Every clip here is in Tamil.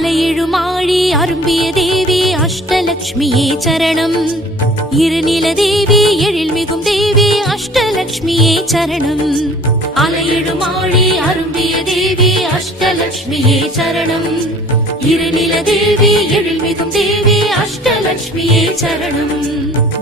அலையெழுமாழி அரும்பிய தேவி அஷ்டலக்ஷ்மியே சரணம். இருநில தேவி எழில்மிகும் தேவி அஷ்டலக்ஷ்மியே சரணம். அலையெழுமாழி அரும்பிய தேவி அஷ்டலக்ஷ்மியே சரணம். இருநில தேவி எழில்மிகும் தேவி அஷ்டலக்ஷ்மியே சரணம்.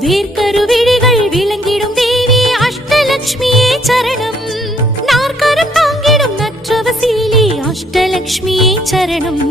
வேர்க்கருவிழிகள் விளங்கிடும் தேவி அஷ்டலக்ஷ்மியே சரணம். நாற்கரம் தாங்கிடும் நற்றவசீலி அஷ்டலக்ஷ்மியே சரணம்.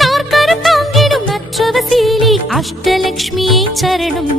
நாற்கரம் தாங்கிடும் நற்றவசீலி அஷ்டலக்ஷ்மியே சரணம்.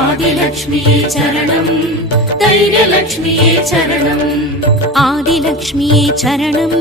ஆதிலக்ஷ்மியே சரணம். தைரியலக்ஷ்மியே சரணம். ஆதிலக்ஷ்மியே சரணம்.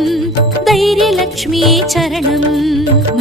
தைரியலக்ஷ்மியே சரணம்.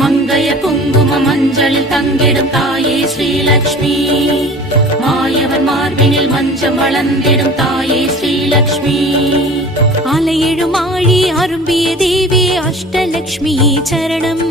மங்கைய குங்கும மஞ்சளில் தங்கிடும் தாயே ஸ்ரீலக்ஷ்மி. மாயவன் மார்பினில் மஞ்சம் வளர்ந்திடும் தாயே ஸ்ரீலக்ஷ்மி. அலையெழுமாழி அரும்பிய தேவி அஷ்டலக்ஷ்மியே சரணம்.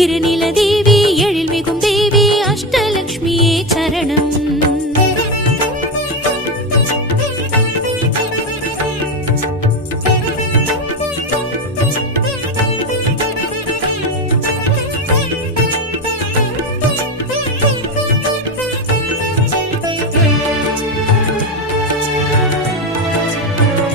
இருநில தேவி எழில்மிகும் தேவி அஷ்டலக்ஷ்மியே சரணம்.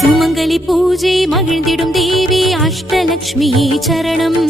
சுமங்கலி பூஜை மகிழ்ந்திடும் தேவி அஷ்டலக்ஷ்மியே சரணம்.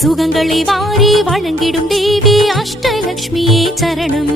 சுகங்களை வாரி வழங்கிடும் தேவி அஷ்டலக்ஷ்மியே சரணம்.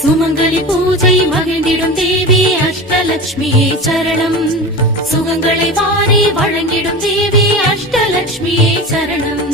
சுமங்கலி பூஜை மகிழ்ந்திடும் தேவி அஷ்டலக்ஷ்மியே சரணம். சுகங்களை வாரி வழங்கிடும் தேவி அஷ்டலக்ஷ்மியே சரணம்.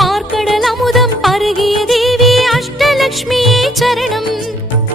பார்க்கடல் அமுதம் பருகிய தேவி அஷ்டலக்ஷ்மியே சரணம்.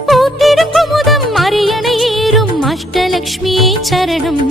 பூத்திடும் குமுதம் அரியணை ஏறும் அஷ்டலக்ஷ்மியே சரணம்.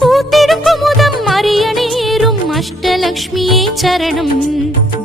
பூத்திடும் குமுதம் அரியணை ஏறும் அஷ்டலக்ஷ்மியே சரணம்.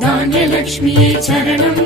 தானியலக்ஷ்மியே சரணம்.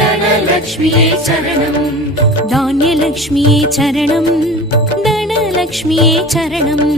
தனலக்ஷ்மியே சரணம். தானியலக்ஷ்மியே சரணம். தனலக்ஷ்மியே சரணம்.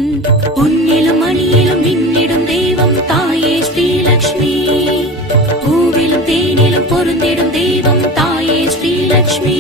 பொன்னிலும் மணியிலும் மின்னிடும் தெய்வம் தாயே ஸ்ரீலக்ஷ்மி. பூவிலும் தேனிலும் பொருந்திடும் தெய்வம் தாயே ஸ்ரீலக்ஷ்மி.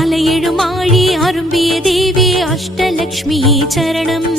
அலையெழுமாழி அரும்பிய தேவி அஷ்டலக்ஷ்மியே சரணம்.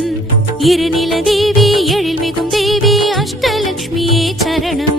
இருநில தேவி எழில்மிகும் தேவி அஷ்டலக்ஷ்மியே சரணம்.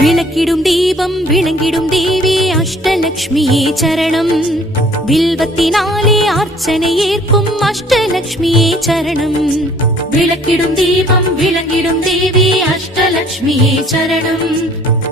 விளக்கிடும் தீபம் விளங்கிடும் தேவி அஷ்டலக்ஷ்மியே சரணம். வில்வத்தினாலே அர்ச்சனை ஏற்கும் அஷ்டலக்ஷ்மியே சரணம். விளக்கிடும் தீபம் விளங்கிடும் தேவி அஷ்டலக்ஷ்மியே சரணம்.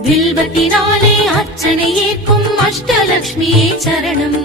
வில்வத்தினாலே அர்ச்சனை ஏற்கும் அஷ்டலக்ஷ்மியே சரணம்.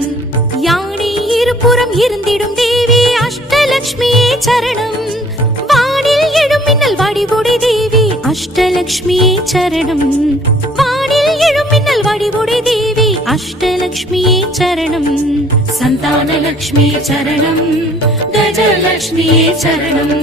யானை இருபுறம் இருந்திடும் தேவி அஷ்டலக்ஷ்மியே சரணம். வானில் எழும் மின்னல் வடிவுடை தேவி அஷ்டலக்ஷ்மியே சரணம். வானில் எழும் மின்னல் வடிவுடை தேவி அஷ்டலக்ஷ்மியே சரணம். சந்தானலக்ஷ்மியே சரணம். கஜலக்ஷ்மியே சரணம்.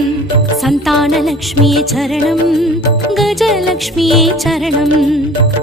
சந்தானலக்ஷ்மியே சரணம். கஜலக்ஷ்மியே சரணம்.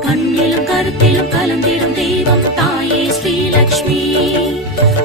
கண்ணிலும் கருத்திலும் கலந்திடும் தெய்வம் தாயே ஸ்ரீலக்ஷ்மி.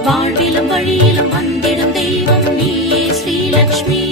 வாழ்விலும் வழியிலும் வந்திடும் தெய்வம் நீயே ஸ்ரீலக்ஷ்மி.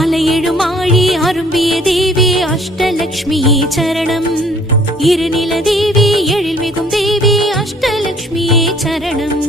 அலையெழுமாழி அரும்பிய தேவி அஷ்டலக்ஷ்மியே சரணம். இருநில தேவி எழில்மிகும் தேவி அஷ்டலக்ஷ்மியே சரணம்.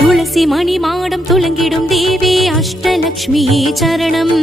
துளசி மணி மாடம் துளங்கிடும் தேவி அஷ்டலக்ஷ்மியே சரணம்.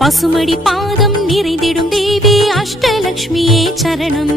பசுமடி பாதம் நிறைந்திடும் தேவி அஷ்டலக்ஷ்மியே சரணம்.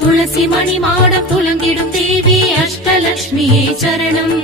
துளசி மணி மாடம் துளங்கிடும் தேவி அஷ்டலக்ஷ்மியே சரணம்.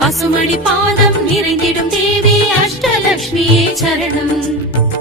பசுமடி பாதம் நிறைந்திடும் தேவி அஷ்டலக்ஷ்மியே சரணம்.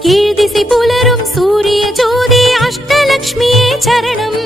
கீழ்திசை புலரும் சூரிய ஜோதி அஷ்டலக்ஷ்மியே சரணம்.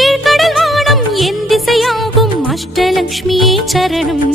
ஏழ்கடல் வானம் என் திசையா சரணம்.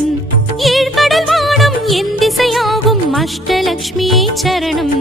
ஏழ்கடல் வானம் என் திசையாகும் அஷ்டலக்ஷ்மியே சரணம்.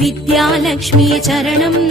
வித்யாலக்ஷ்மியே சரணம்.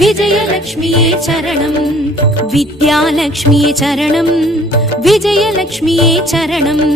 விஜயலக்ஷ்மியே சரணம். வித்யாலக்ஷ்மியே சரணம். விஜயலக்ஷ்மியே சரணம்.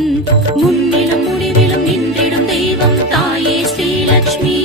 முன்னிலும் முடிவிலும் நின்றிடும் தெய்வம் தாயே ஸ்ரீலக்ஷ்மி.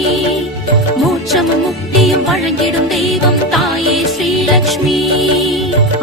மோட்சமும் முக்தியும் வழங்கிடும் தெய்வம் தாயே ஸ்ரீலக்ஷ்மி.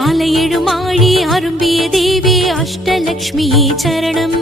அலையெழும் ஆழி அரும்பிய தேவி அஷ்டலக்ஷ்மியே சரணம்.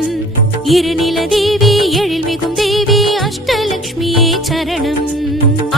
இருநில தேவி எழில் மிகும் தேவி அஷ்டலக்ஷ்மியே சரணம்.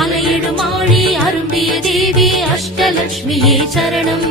அலையெழும் ஆழி அரும்பிய தேவி அஷ்டலக்ஷ்மியே சரணம்.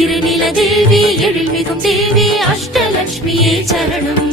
இருநில தேவி எழில் மிகும் தேவி அஷ்டலக்ஷ்மியே சரணம்.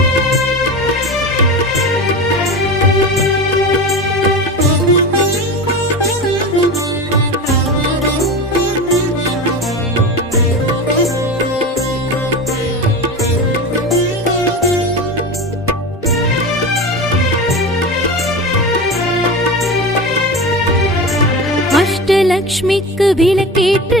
அஷ்டலக்ஷ்மிக்கு விளக்கேற்று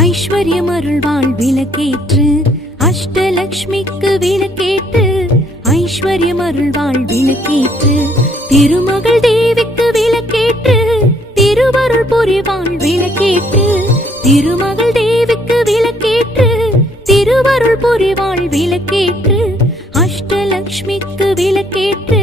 ஐஸ்வர்யம் அருள்வாள் விளக்கேற்று. அஷ்டலக்ஷ்மிக்கு விளக்கேற்று ஐஸ்வர்யம் அருள்வாள் விளக்கேற்று. திருமகள் தேவிக்கு விளக்கேற்று திருவருள் புரிவாள் விளக்கேற்று. திருமகள் தேவிக்கு விளக்கேற்று திருவருள் புரிவாள் விளக்கேற்று. அஷ்டலக்ஷ்மிக்கு விளக்கேற்று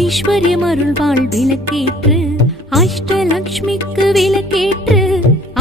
ஐஸ்வர்யம் அருள்வாள் விளக்கேற்று. அஷ்டலக்ஷ்மிக்கு விளக்கேற்று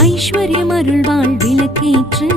ஐஸ்வர்யம் அருள்வாள் விளக்கேற்று.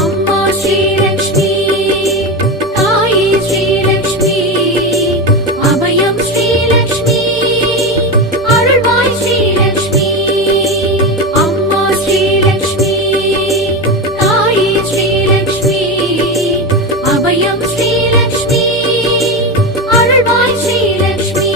அம்மா ஸ்ரீலக்ஷ்மி தாயே ஸ்ரீலக்ஷ்மி அபயம் ஸ்ரீலக்ஷ்மி அருள்வாய் ஸ்ரீலக்ஷ்மி. அம்மா ஸ்ரீலக்ஷ்மி தாயே ஸ்ரீலக்ஷ்மி அபயம் ஸ்ரீலக்ஷ்மி அருள்வாய் ஸ்ரீலக்ஷ்மி.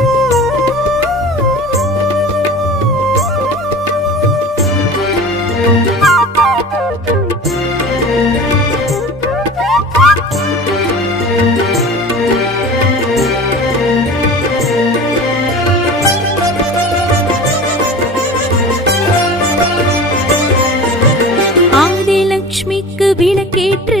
ஆதிலக்ஷ்மிக்கு விளக்கேற்று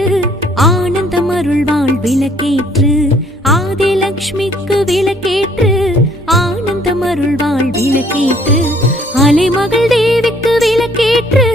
ஆனந்தம் அருள்வாள் விளக்கேற்று. ஆதிலக்ஷ்மிக்கு விளக்கேற்று ஆனந்தம் அருள்வாள் விளக்கேற்று. அலைமகள் தேவிக்கு விளக்கேற்று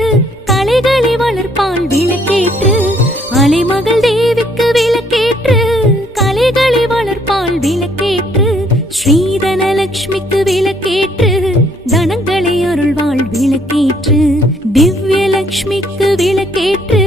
கலைகளை வளர்ப்பாள் விளக்கேற்று. அலைமகள் தேவிக்கு விளக்கேற்று கலைகளை வளர்ப்பாள் விளக்கேற்று. ஸ்ரீதனலக்ஷ்மிக்கு விளக்கேற்று தனங்களை அருள்வாள் விளக்கேற்று. திவ்யலக்ஷ்மிக்கு விளக்கேற்று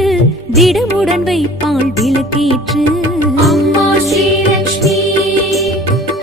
திடமுடன் வைப்பாள் விளக்கேற்று. அம்மா ஸ்ரீலக்ஷ்மி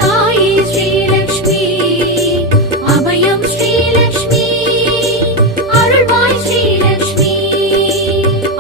தாயே ஸ்ரீலக்ஷ்மி அபயம் ஸ்ரீலக்ஷ்மி அருள்வாய் ஸ்ரீலக்ஷ்மி.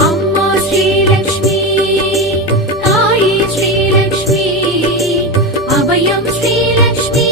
அம்மா ஸ்ரீலக்ஷ்மி தாயே ஸ்ரீலக்ஷ்மி அபயம் ஸ்ரீலக்ஷ்மி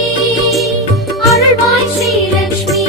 அருள்வாய் ஸ்ரீலக்ஷ்மி.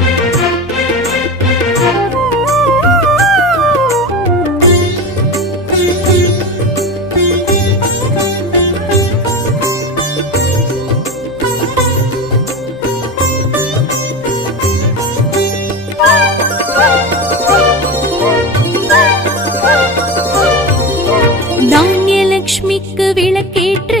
தானியலக்ஷ்மிக்கு விளக்கேற்று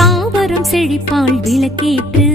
தாவரம் செழிப்பாள் விளக்கேற்று.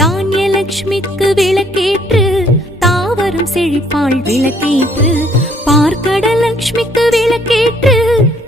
தானியலக்ஷ்மிக்கு விளக்கேற்று தாவரம் செழிப்பாள் விளக்கேற்று. பார்க்கடலக்ஷ்மிக்கு விளக்கேற்று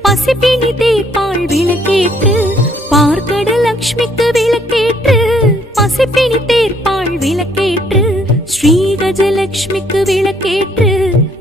பசிப்பினி தீர்ப்பாள் விளக்கேற்று. பார்க்கடலக்ஷ்மிக்கு விளக்கேற்று பசிப்பினி தீர்ப்பாள் விளக்கேற்று. ஸ்ரீகஜலக்ஷ்மிக்கு விளக்கேற்று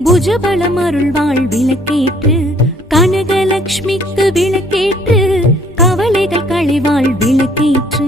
புஜபலம் அருள்வாள் விளக்கேற்று. கனகலக்ஷ்மிக்கு விளக்கேற்று கவலைகள் களைவாள் விளக்கேற்று.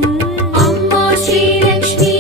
அம்மா ஸ்ரீலக்ஷ்மி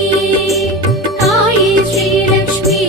தாயே ஸ்ரீலக்ஷ்மி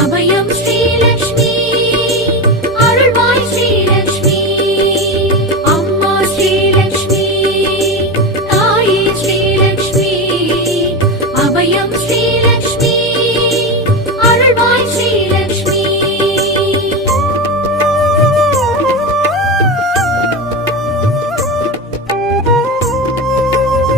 அபயம் ஸ்ரீலக்ஷ்மி அருள்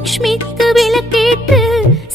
சர்வலக்ஷ்மிக்கு விளக்கேற்று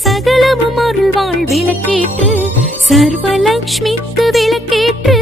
சகலமும் அருள்வாள் விளக்கேற்று சர்வலக்ஷ்மிக்கு விளக்கேற்று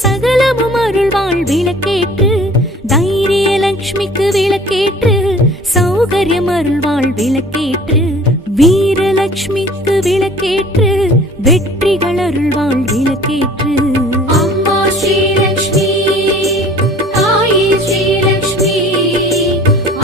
சகலமும் அருள்வாள் விளக்கேற்று தைரியலக்ஷ்மிக்கு விளக்கேற்று சௌகரியம் அருள்வாள் விளக்கேற்று வீரலக்ஷ்மிக்கு விளக்கேற்று வெற்றிகள் அருள்வாள் விளக்கேற்று அம்மா ஸ்ரீலக்ஷ்மி தாயே ஸ்ரீலக்ஷ்மி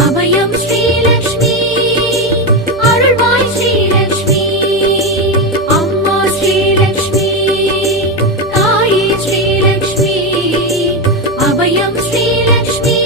அபயம் ஸ்ரீலக்ஷ்மி அருள்வாய் ஸ்ரீலக்ஷ்மி அம்மா ஸ்ரீலக்ஷ்மி தாயே ஸ்ரீலக்ஷ்மி அபயம் ஸ்ரீலக்ஷ்மி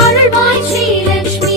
அருள்வாய் ஸ்ரீலக்ஷ்மி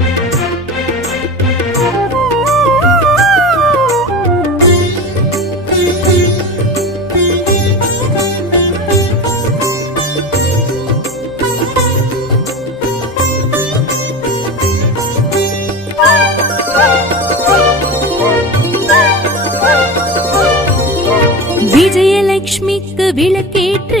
விஜயலக்ஷ்மிக்கு விளக்கேற்று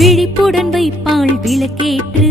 விழிப்புடன் வைப்பாள் விளக்கேற்று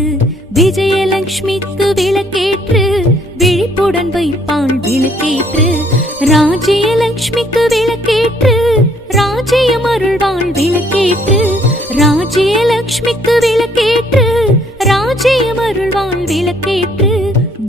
விஜயலக்ஷ்மிக்கு விளக்கேற்று விழிப்புடன் வைப்பாள் விளக்கேற்று ராஜ்யலக்ஷ்மிக்கு விளக்கேற்று ராஜ்யம் அருள்வாள் விளக்கேற்று ராஜ்யலக்ஷ்மிக்கு விளக்கேற்று ராஜ்யம் அருள்வாள் விளக்கேற்று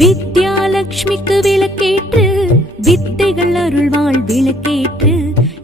வித்யாலக்ஷ்மிக்கு விளக்கேற்று வித்தைகள் அருள்வாள் விளக்கேற்று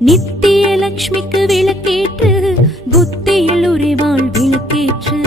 நித்தியலக்ஷ்மிக்கு விளக்கேற்று புத்தியில் உறைவாள் விளக்கேற்று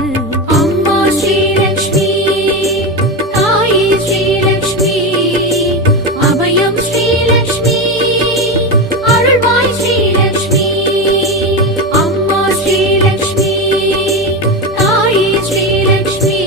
அம்மா ஸ்ரீலக்ஷ்மி தாயே ஸ்ரீலக்ஷ்மி அபயம் ஸ்ரீலக்ஷ்மி அருள்வாய் ஸ்ரீலக்ஷ்மி அம்மா ஸ்ரீலக்ஷ்மி தாயே ஸ்ரீலக்ஷ்மி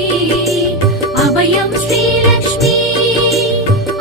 அபயம் ஸ்ரீலக்ஷ்மி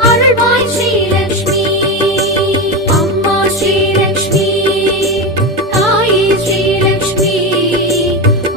அருள்வாய் ஸ்ரீலக்ஷ்மி அம்மா ஸ்ரீலக்ஷ்மி தாயே ஸ்ரீலக்ஷ்மி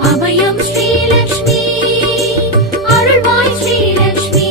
அபயம் ஸ்ரீலக்ஷ்மி அருள்வாய் ஸ்ரீலக்ஷ்மி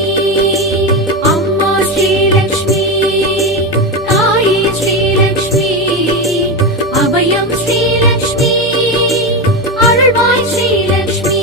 அம்மா ஸ்ரீலக்ஷ்மி தாயே ஸ்ரீலக்ஷ்மி அபயம் ஸ்ரீலக்ஷ்மி அருள்வாய் ஸ்ரீலக்ஷ்மி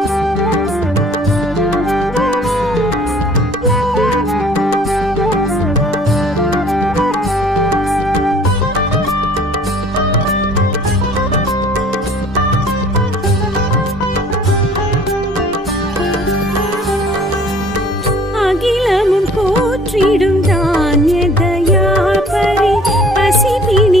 அகிலமும் போற்றிடும் தானிய தயாபரி பசிபிணியாற்றிடும்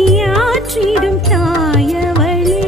தாயவளே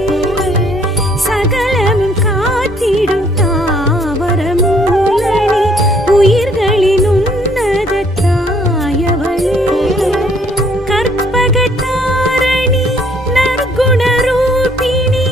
சகலமும் காத்திடும் தாவர மூலனி உயிர்களின் உன்னத தாயவளே கற்பகதாரணி நற்குண ரூபிணி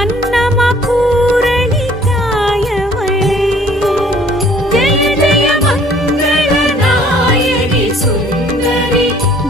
அன்னமா பூரணி தாயவளே ஜெய ஜெய மங்களநாயகி சுந்தரி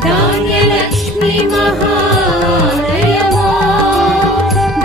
தான்யலக்ஷ்மி மகாலயமா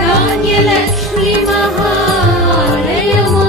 தான்யலக்ஷ்மி மகாலயமா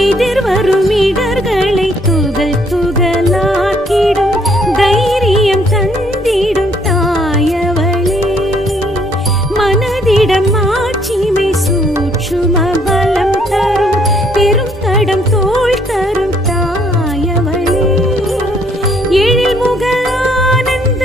எதிர்வரும் இடர்களை துகள் துகளாக்கிடும் தைரியம் தந்திடும் தாயவளே மனதிடம் மாட்சிமை சூட்சும பலம் தரும் பெரும் தடம் தோள் தரும் தாயவளே எழில் முகலானந்த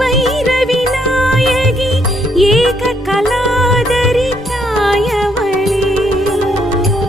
பைரவி நாயகி ஏக கலாதரி தாயவளே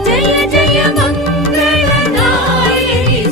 ஜெய ஜெய மங்களநாயகி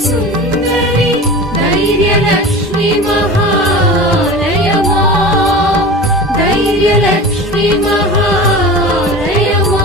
சுந்தரி தைரியலக்ஷ்மி மகாலயமா தைரியலக்ஷ்மி மகாலயமா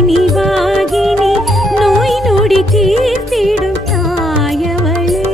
சஞ்சீவினி வாகினி நோய் நொடி தீர்த்திடும் தாயவளே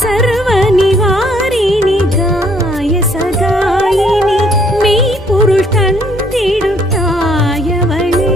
சர்வ நிவாரிணி காய சகாயினி மெய்ப்பொருள் தந்திடும் தாயவளே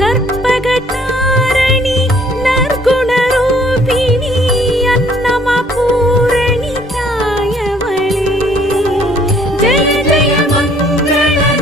கற்பகதாரணி நற்குணரூபிணி அன்னமா பூரணி தாயவளே ஜெய ஜெய மங்கள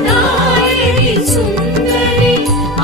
நாயகி சுந்தரி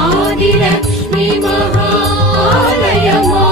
ஆதிலக்ஷ்மி மகாலயமா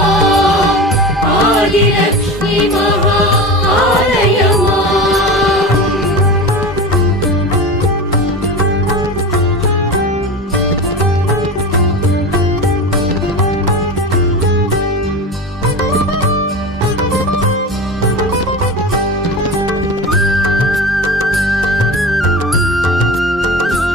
ஆதிலக்ஷ்மி மகாலயமா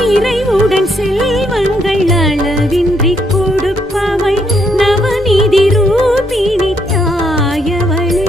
நிறைவுடன் செல்வங்கள் அளவின்றி கொடுப்பவள் நவநீதி ரூபிணி தாயவளே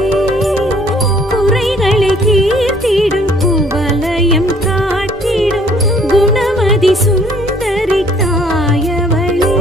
குறைகளை தீர்த்திடும் குவலயம் காட்டிடும் குணமதி சுந்தரி தாயவளே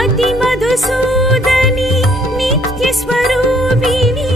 அதிமதுசூதனி நித்யஸ்வரூபிணி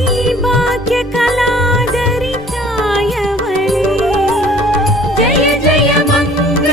பாக்ய கலாதரி தாயவளே ஜெய ஜெய மங்கள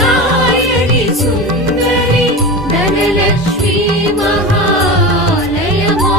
நாயகி சுந்தரி தனலக்ஷ்மி மகாலயமா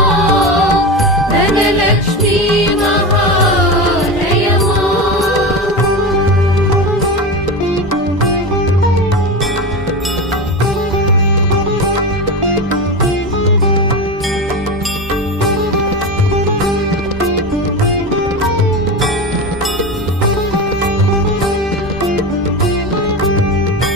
தனலக்ஷ்மி மகாலயமா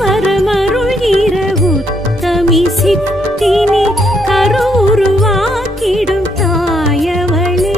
சிசுவரமருள்கிற உத்தமி சித்தினி கருவுருவாக்கிடும் தாயவளே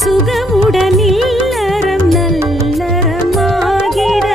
சுகமுடன் இல்லறம் நல்லறமாகிட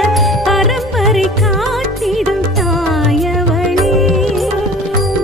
பரம்பரை காத்திடும் தாயவளே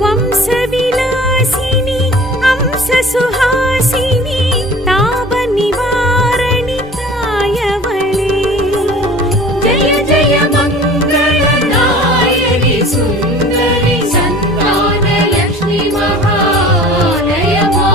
வம்சவிலாசினி அம்ச சுஹாசினி தாப நிவாரணி தாயவளே ஜெய ஜெய மங்கள நாயகி சுந்தரி சந்தான லக்ஷ்மி மகாலயமா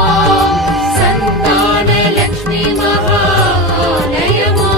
சந்தான லக்ஷ்மி மகாலயமா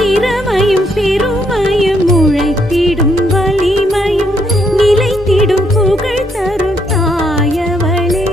திறமையும் பெருமையும் உழைத்திடும் வலிமையும் நிலைத்திடும் புகழ் தரும் தாயவளே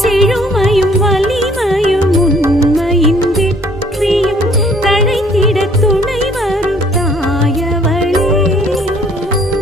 செழுமையும் வலிமையும் உண்மையின் வெற்றியும் தழைத்திட துணை வரும் தாயவளே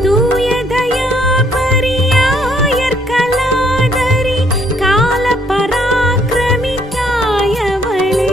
தூய தயா பரியாயர் கலாதரி கால பராக்கிரமி தாயவளே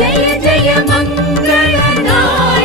ஜெய ஜெய மங்கள நாயகி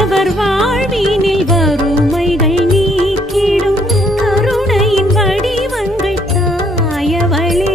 அடியவர் வாழ்வினில் வறுமைகள் நீக்கிடும் கருணையின் வடிவங்கள் தாயவளே.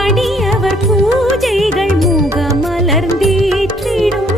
அடியவர் பூஜைகள் முகமலர்ந்தேற்றிடும்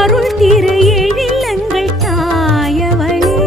அருள் திரு எழிலங்கள் தாயவளே.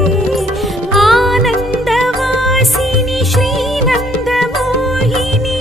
ஆனந்த வாசினி ஸ்ரீநந்த மோகினி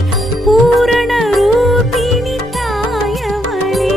பூரண ரூபிணி தாயவளே.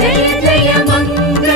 ஜய ஜய மங்கள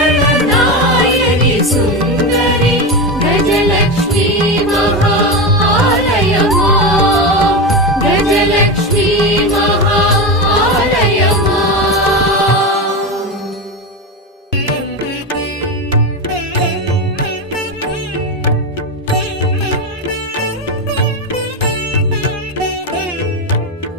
நாயகி சுந்தரி கஜலக்ஷ்மி மகா ஆலயமா கஜலக்ஷ்மி மகா ஆலயமா.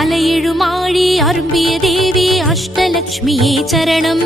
அலையெழுமாழி அரும்பிய தேவி அஷ்டலக்ஷ்மியே சரணம்.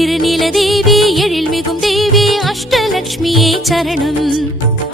இருநில தேவி எழில்மிகும் தேவி அஷ்டலக்ஷ்மியே சரணம்.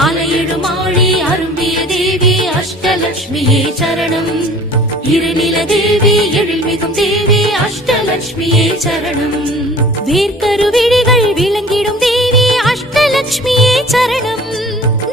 அலையெழுமாழி அரும்பிய தேவி அஷ்டலக்ஷ்மியே சரணம். இருநில தேவி எழில்மிகும் தேவி அஷ்டலக்ஷ்மியே சரணம். வேர்க்கருவிழிகள் விளங்கிடும் தேவி அஷ்டலக்ஷ்மியே சரணம்.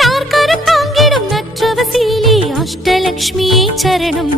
நாற்கரு தாங்கிடும் நற்றவசீலி அஷ்டலக்ஷ்மியே சரணம்.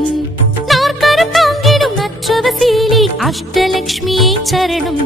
நாற்கரு தாங்கிடும் நற்றவசீலி அஷ்டலக்ஷ்மியே சரணம்.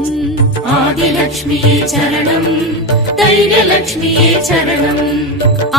ஆதிலக்ஷ்மியே சரணம் தைரியலக்ஷ்மியே சரணம்.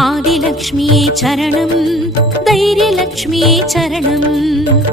ஆதிலக்ஷ்மியே சரணம் தைரியலக்ஷ்மியே சரணம்.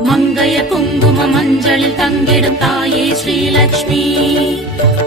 மங்கைய குங்கும மஞ்சளில் தங்கிடும் தாயே ஸ்ரீலக்ஷ்மி.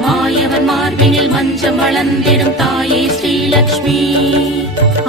மாயவன் மார்பினில் மஞ்சம் வளர்ந்திடும் தாயே ஸ்ரீலக்ஷ்மி.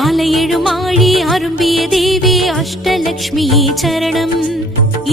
அலையெழுமாழி அரும்பிய தேவி அஷ்டலக்ஷ்மியே சரணம்.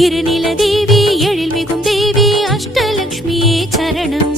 இருநில தேவி எழில்மிகும் தேவி அஷ்டலக்ஷ்மியே சரணம்.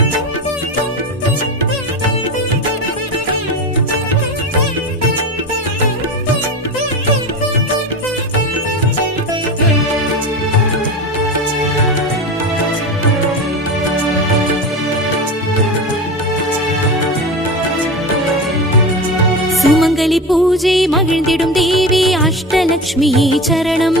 சுமங்கலி பூஜை மகிழ்ந்திடும் தேவி அஷ்டலக்ஷ்மியே சரணம்.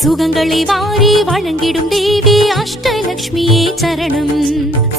சுகங்களை வாரி வழங்கிடும் தேவி அஷ்டலக்ஷ்மியே சரணம்.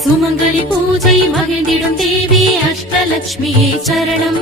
சுமங்கலி பூஜை மகிழ்ந்திடும் தேவி அஷ்டலக்ஷ்மியே சரணம்.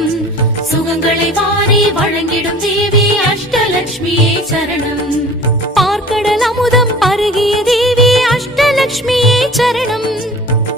சுகங்களை வாரி வழங்கிடும் தேவி அஷ்டலக்ஷ்மியே சரணம். பார்க்கடல் அமுதம் பருகிய தேவி அஷ்டலக்ஷ்மியே சரணம்.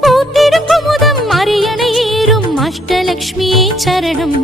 பூத்திடும் குமுதம் அரியணை ஏறும் அஷ்டலக்ஷ்மியே சரணம்.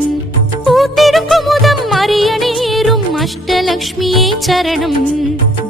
பூத்திடும் குமுதம் அரியணை ஏறும் அஷ்டலக்ஷ்மியே சரணம்.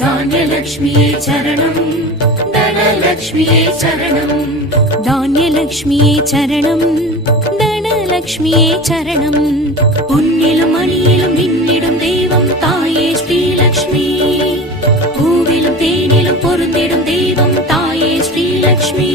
தானியலக்ஷ்மியே சரணம் தனலக்ஷ்மியே சரணம். தானியலக்ஷ்மியே சரணம் தனலக்ஷ்மியே சரணம். பொன்னிலும் மணியிலும் மின்னிடும் தெய்வம் தாயே ஸ்ரீலக்ஷ்மி. பூவிலும் தேனிலும் பொருந்திடும் தெய்வம் தாயே ஸ்ரீலக்ஷ்மி.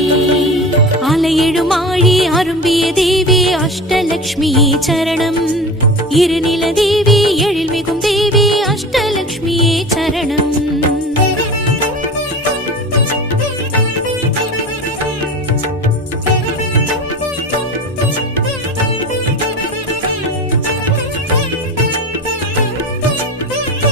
அலையெழுமாழி அரும்பிய தேவி அஷ்டலக்ஷ்மியே சரணம். இருநில தேவி எழில்மிகும் தேவி அஷ்டலக்ஷ்மியே சரணம்.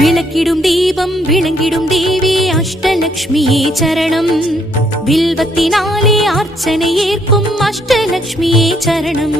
விளக்கிடும் தீபம் விளங்கிடும் தேவி அஷ்டலக்ஷ்மியே சரணம். வில்வத்தினாலே அர்ச்சனை ஏற்கும் அஷ்டலக்ஷ்மியே சரணம்.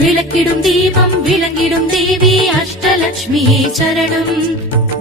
விளக்கிடும் தீபம் விளங்கிடும் தேவி அஷ்டலக்ஷ்மியே சரணம்.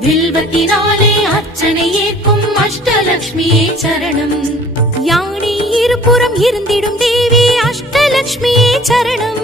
வில்வத்தினாலே அர்ச்சனை ஏற்கும் அஷ்டலக்ஷ்மியே சரணம். யானை இருபுறம் இருந்திடும் தேவி அஷ்டலக்ஷ்மியே சரணம்.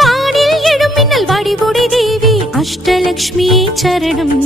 வானில் எழும் மின்னல் வடிவுடை தேவி அஷ்டலக்ஷ்மியே சரணம்.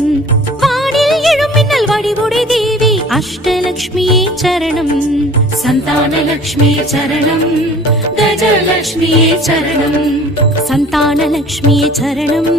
வானில் எழும் மின்னல் வடிவுடை தேவி அஷ்டலக்ஷ்மியே சரணம். சந்தானலக்ஷ்மியே சரணம். கஜலக்ஷ்மியே சரணம். சந்தானலக்ஷ்மியே சரணம்.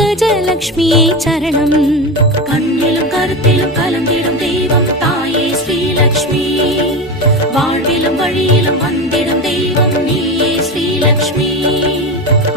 கஜலக்ஷ்மியே சரணம். கண்ணிலும் கருத்திலும் கலந்திடும் தெய்வம் தாயே ஸ்ரீலக்ஷ்மி. வாழ்விலும் வழியிலும் வந்திடும் தெய்வம் நீயே ஸ்ரீலக்ஷ்மி.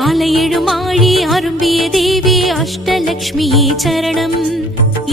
அலையெழும் ஆழி அரும்பிய தேவி அஷ்டலக்ஷ்மியே சரணம்.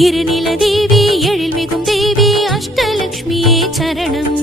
இருநில தேவி எழில் மிகும் தேவி அஷ்டலக்ஷ்மியே சரணம்.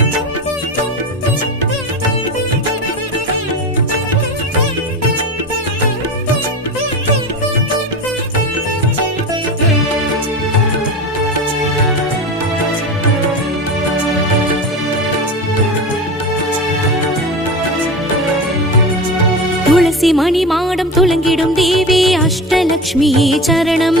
துளசி மணி மாடம் துலங்கிடும் தேவி அஷ்டலக்ஷ்மியே சரணம்.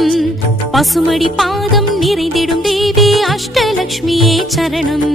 பசுமடி பாதம் நிறைந்திடும் தேவி அஷ்டலக்ஷ்மியே சரணம்.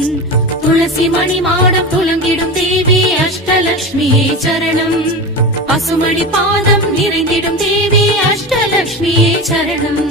துளசி மணி மாடம் துலங்கிடும் தேவி அஷ்டலக்ஷ்மியே சரணம். பசுமடி பாதம் நிறைந்திடும் தேவி அஷ்டலக்ஷ்மியே சரணம்.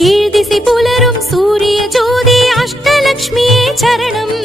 கீழ்திசை புலரும் சூரிய ஜோதி அஷ்டலக்ஷ்மியே சரணம்.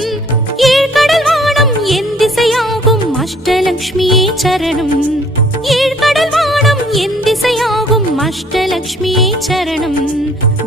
ஏழ்கடல் வானம் என் திசையாகும் அஷ்டலக்ஷ்மியே சரணம். ஏழ்கடல் வானம் என் திசையாகும் அஷ்டலக்ஷ்மியே சரணம்.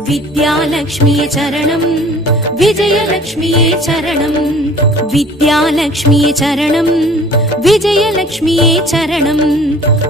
வித்யாலக்ஷ்மியே சரணம். விஜயலக்ஷ்மியே சரணம். வித்யாலக்ஷ்மியே சரணம். விஜயலக்ஷ்மியே சரணம்.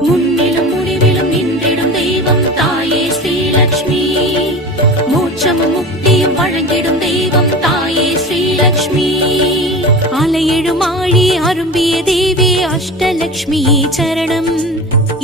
முன்னிலும் முடிவிலும் நின்றிடும் தெய்வம் தாயே ஸ்ரீலக்ஷ்மி. மோட்சமும் முக்தியும் வழங்கிடும் தெய்வம் தாயே ஸ்ரீலக்ஷ்மி. அலையெழும் ஆழி அரும்பிய தேவி அஷ்டலக்ஷ்மியே சரணம்.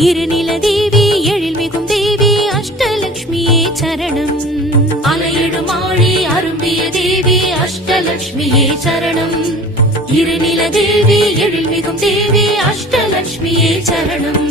இருநில தேவி எழில் மிகும் தேவி அஷ்டலக்ஷ்மியே சரணம். அலையெழும் ஆழி அரும்பிய தேவி அஷ்டலக்ஷ்மியே சரணம். இருநில தேவி எழில் மிகும் தேவி அஷ்டலக்ஷ்மியே சரணம்.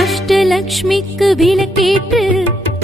அஷ்டலக்ஷ்மிக்கு விளக்கேற்று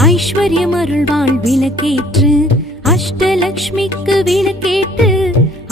ஐஸ்வர்யம் அருள்வாள் விளக்கேற்று. அஷ்டலக்ஷ்மிக்கு விளக்கேற்று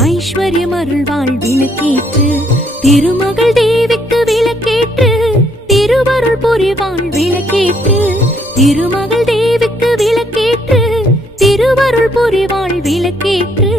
ஐஸ்வர்யம் அருள்வாள் விளக்கேற்று. திருமகள் தேவிக்கு விளக்கேற்று திருவருள் புரிவாள் விளக்கேற்று. திருமகள் தேவிக்கு விளக்கேற்று திருவருள் புரிவாள் விளக்கேற்று.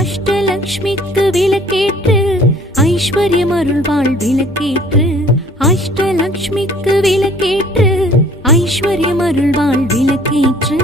அஷ்டலக்ஷ்மிக்கு விளக்கேற்று ஐஸ்வர்யம் அருள்வாள் விளக்கேற்று. அஷ்டலக்ஷ்மிக்கு விளக்கேற்று ஐஸ்வர்யம் அருள்வாள் விளக்கேற்று.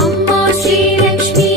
அம்மா ஸ்ரீலக்ஷ்மி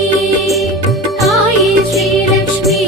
தாயே ஸ்ரீலக்ஷ்மி.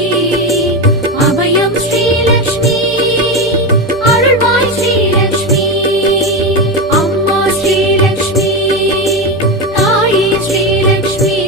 அபயம் ஸ்ரீலக்ஷ்மி அருள்வாய் ஸ்ரீலக்ஷ்மி. அம்மா ஸ்ரீலக்ஷ்மி தாயே ஸ்ரீலக்ஷ்மி.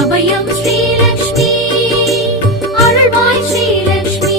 அபயம் ஸ்ரீலக்ஷ்மி அருள்வாய் ஸ்ரீலக்ஷ்மி.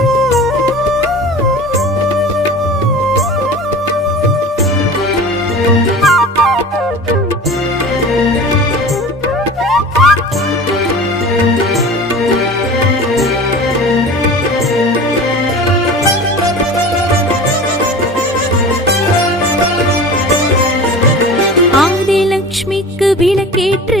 ஆதிலக்ஷ்மிக்கு விளக்கேற்று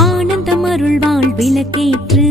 ஆனந்தம் அருள்வாள் விளக்கேற்று.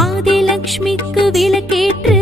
ஆதிலக்ஷ்மிக்கு விளக்கேற்று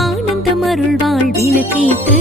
ஆனந்தம் அருள்வாள் விளக்கேற்று.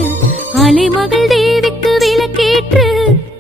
அலைமகள் தேவிக்கு விளக்கேற்று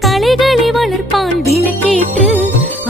கலைகளை வளர்ப்பாள் விளக்கேற்று.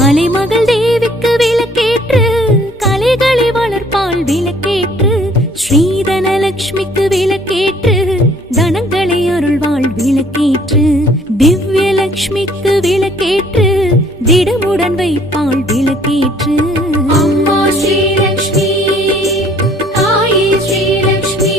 அலைமகள் தேவிக்கு விளக்கேற்று கலைகளை வளர்ப்பாள் விளக்கேற்று. ஸ்ரீதனலக்ஷ்மிக்கு விளக்கேற்று தனங்களை அருள்வாள் விளக்கேற்று. திவ்யலக்ஷ்மிக்கு விளக்கேற்று திடமுடன் வைப்பாள் விளக்கேற்று. அம்மா ஸ்ரீலக்ஷ்மி தாயே ஸ்ரீலக்ஷ்மி.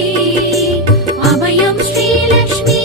அபயம் ஸ்ரீலக்ஷ்மி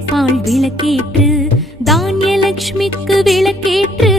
செழிப்பாள் விளக்கேற்று தானியலட்சுமிக்கு விளக்கேற்று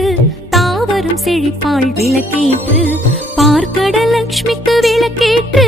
தாவரம் செழிப்பாள் விளக்கேற்று பார்க்கடலட்சுமிக்கு விளக்கேற்று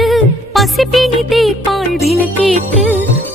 பசிப்பினி தேய்ப்பாள் விளக்கேற்று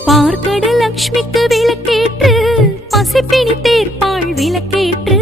பார்க்கடலட்சுமிக்கு விளக்கேற்று பசிப்பினி தேர்ப்பாள் விளக்கேற்று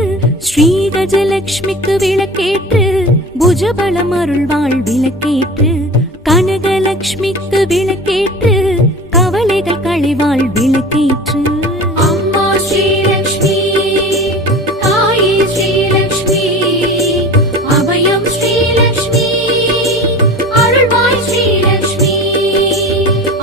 ஸ்ரீகஜலட்சுமிக்கு விளக்கேற்று புஜபலம் அருள்வாள் விளக்கேற்று கனகலட்சுமிக்கு விளக்கேற்று கவலைகள் களைவாள் விளக்கேற்று அம்மா ஸ்ரீலக்ஷ்மி தாயே ஸ்ரீலக்ஷ்மி அபயம் ஸ்ரீலக்ஷ்மி அருள்வாய் ஸ்ரீலக்ஷ்மி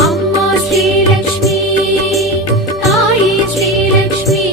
அம்மா ஸ்ரீலக்ஷ்மி தாயே ஸ்ரீலக்ஷ்மி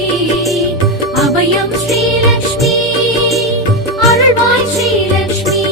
அபயம் ஸ்ரீலக்ஷ்மி அருள்வாய் ஸ்ரீலக்ஷ்மி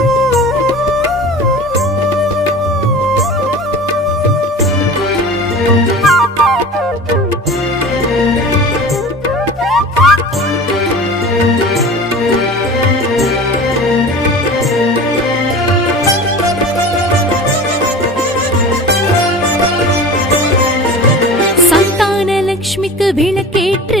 சந்தானலட்சுமிக்கு விளக்கேற்று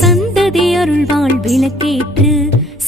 சந்ததி அருள்வாள் விளக்கேற்று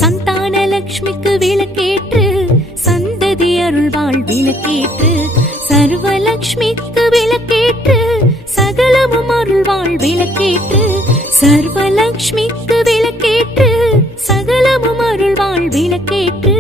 சந்தானலட்சுமிக்கு விளக்கேற்று சந்ததி அருள்வாள் விளக்கேற்று சர்வலட்சுமிக்கு விளக்கேற்று சகலமும் அருள்வாள் விளக்கேற்று சர்வலட்சுமிக்கு விளக்கேற்று சகலமும் அருள்வாள் விளக்கேற்று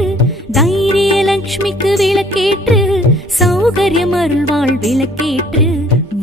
தைரியலட்சுமிக்கு விளக்கேற்று சௌகரியம் அருள்வாள் விளக்கேற்று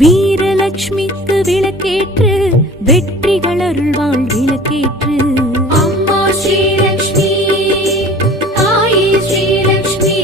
வீரலட்சுமிக்கு விளக்கேற்று வெற்றிகள் அருள்வாள் விளக்கேற்று அம்மா ஸ்ரீலக்ஷ்மி தாயே ஸ்ரீலக்ஷ்மி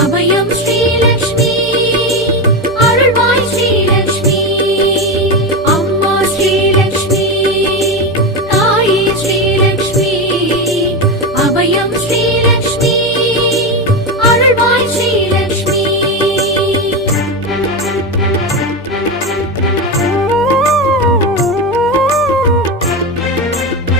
அபயம் ஸ்ரீலக்ஷ்மி அருள்வாய் ஸ்ரீலக்ஷ்மி அம்மா ஸ்ரீலக்ஷ்மி தாயே ஸ்ரீலக்ஷ்மி அபயம் ஸ்ரீலக்ஷ்மி அருள்வாய் ஸ்ரீலக்ஷ்மி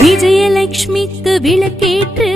விஜயலட்சுமிக்கு விளக்கேற்று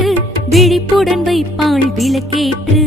விழிப்புடன் வைப்பாள் விளக்கேற்று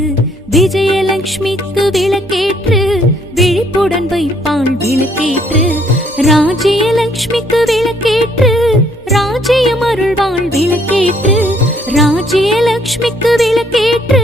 விஜயலட்சுமிக்கு விளக்கேற்று விழிப்புடன் வைப்பாள் விளக்கேற்று ராஜ்யலட்சுமிக்கு விளக்கேற்று ராஜ்யம் அருள்வாள் விளக்கேற்று ராஜ்யலட்சுமிக்கு விளக்கேற்று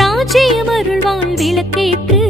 ராஜ்யம் அருள்வாள் விளக்கேற்று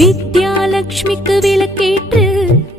வித்யாலட்சுமிக்கு விளக்கேற்று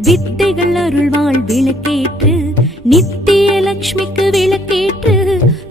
வித்தைகள் அருள்வாள் விளக்கேற்று நித்தியலட்சுமிக்கு விளக்கேற்று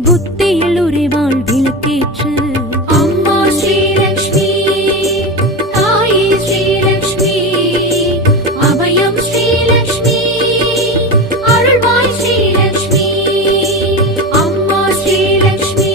புத்தியில் உறைவாள் விளக்கேற்று அம்மா ஸ்ரீலக்ஷ்மி தாயே ஸ்ரீலக்ஷ்மி அபயம் ஸ்ரீலக்ஷ்மி அருள்வாய் ஸ்ரீலக்ஷ்மி அம்மா ஸ்ரீலக்ஷ்மி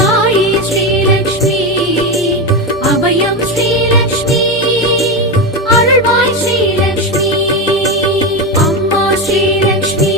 தாயே ஸ்ரீலக்ஷ்மி அபயம் ஸ்ரீலக்ஷ்மி அருள்வாய் ஸ்ரீலக்ஷ்மி அம்மா ஸ்ரீலக்ஷ்மி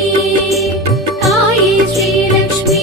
தாயே ஸ்ரீலக்ஷ்மி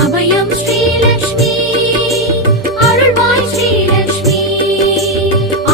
அபயம் ஸ்ரீலக்ஷ்மி அருள்வாய் ஸ்ரீலக்ஷ்மி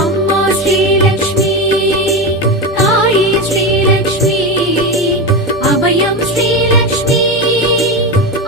அம்மா ஸ்ரீலக்ஷ்மி தாயே ஸ்ரீலக்ஷ்மி அபயம் ஸ்ரீலக்ஷ்மி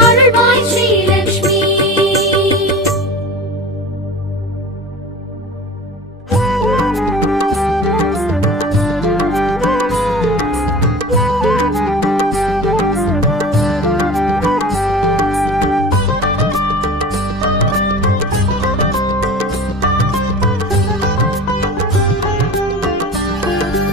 அருள்வாய் ஸ்ரீலக்ஷ்மி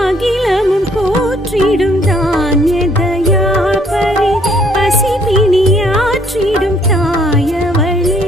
அகிலமும் போற்றிடும் தானிய தயாபரி பசிபிணியாற்றிடும் தாயவளே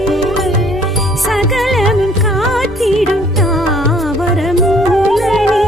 சகலமும் காத்திடும் தாவர மூலனி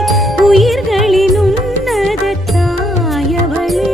உயிர்களின் உன்னத தாயவளே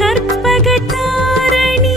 கற்பகதாரணி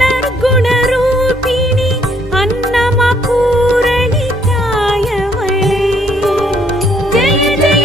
நற்குண ரூபிணி அன்னமா பூரணி தாயவளே ஜெய ஜெய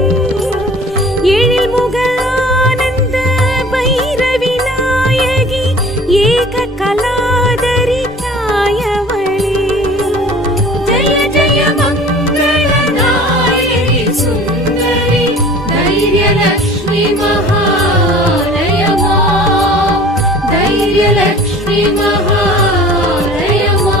தனலட்சுமி மகாலயமா.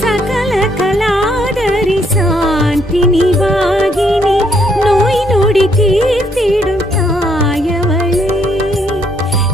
சகல கலாதரி சாந்தினி வாகினி நோய் நொடி தீர்த்திடும் தாயவளே.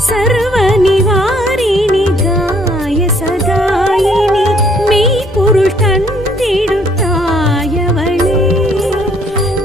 சர்வ நிவாரிணி காய சகாயினி மெய்ப்பொருள் தந்திடும் தாயவளே.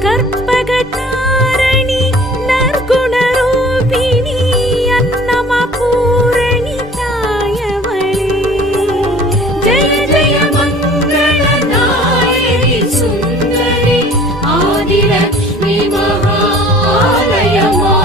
கற்பகதாரணி நற்குணரூபிணி அன்னமா பூரணி தாயவளே. ஜெய ஜெய மங்கள நாயகி சுந்தரி ஆதிலட்சுமி மகாலயமா.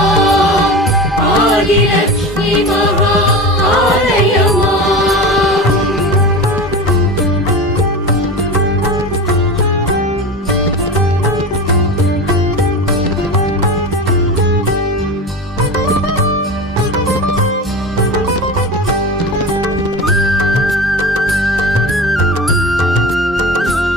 ஆதிலட்சுமி மகாலயமா.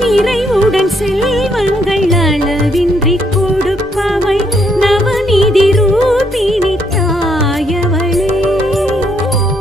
நிறைவுடன் செல்வங்கள் அளவின்றி கொடுப்பவள் நவநீதி ரூபிணி தாயவளே.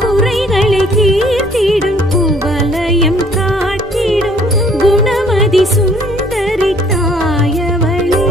குறைகளை தீர்த்திடும் குவலயம் காட்டிடும் குணமதி சுந்தரி தாயவளே.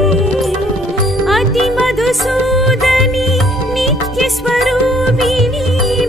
அதிமதுசூதனி நித்யஸ்வரூபிணி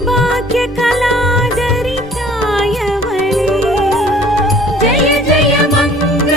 பாக்ய கலாதரி தாயவளே. ஜெய ஜெய மங்கள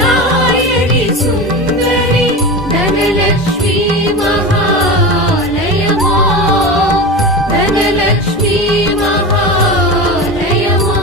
நாயகி சுந்தரி தனலட்சுமி மகாலயமா. தனலட்சுமி மகாலயமா.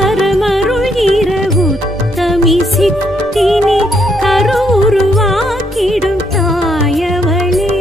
சிசுவரமருள்கிற உத்தமி சித்தினி கருவுருவாக்கிடும் தாயவளே.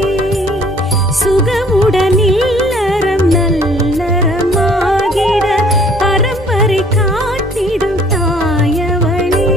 சுகமுடன் இல்லறம் நல்லறமாகிட பரம்பரை காத்திடும் தாயவளே.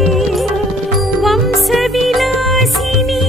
வம்சவிலாசினி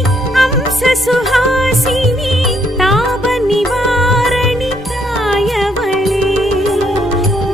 அம்ச சுஹாசினி தாப நிவாரணி தாயவளே.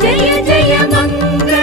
ஜெய ஜெய மங்கள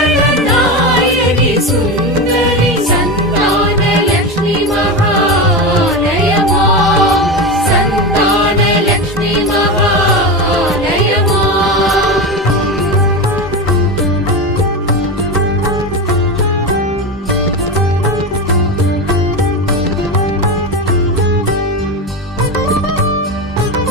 நாயகி சுந்தரி சந்தானலட்சுமி மகாலயமா.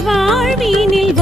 வாழ்வினில்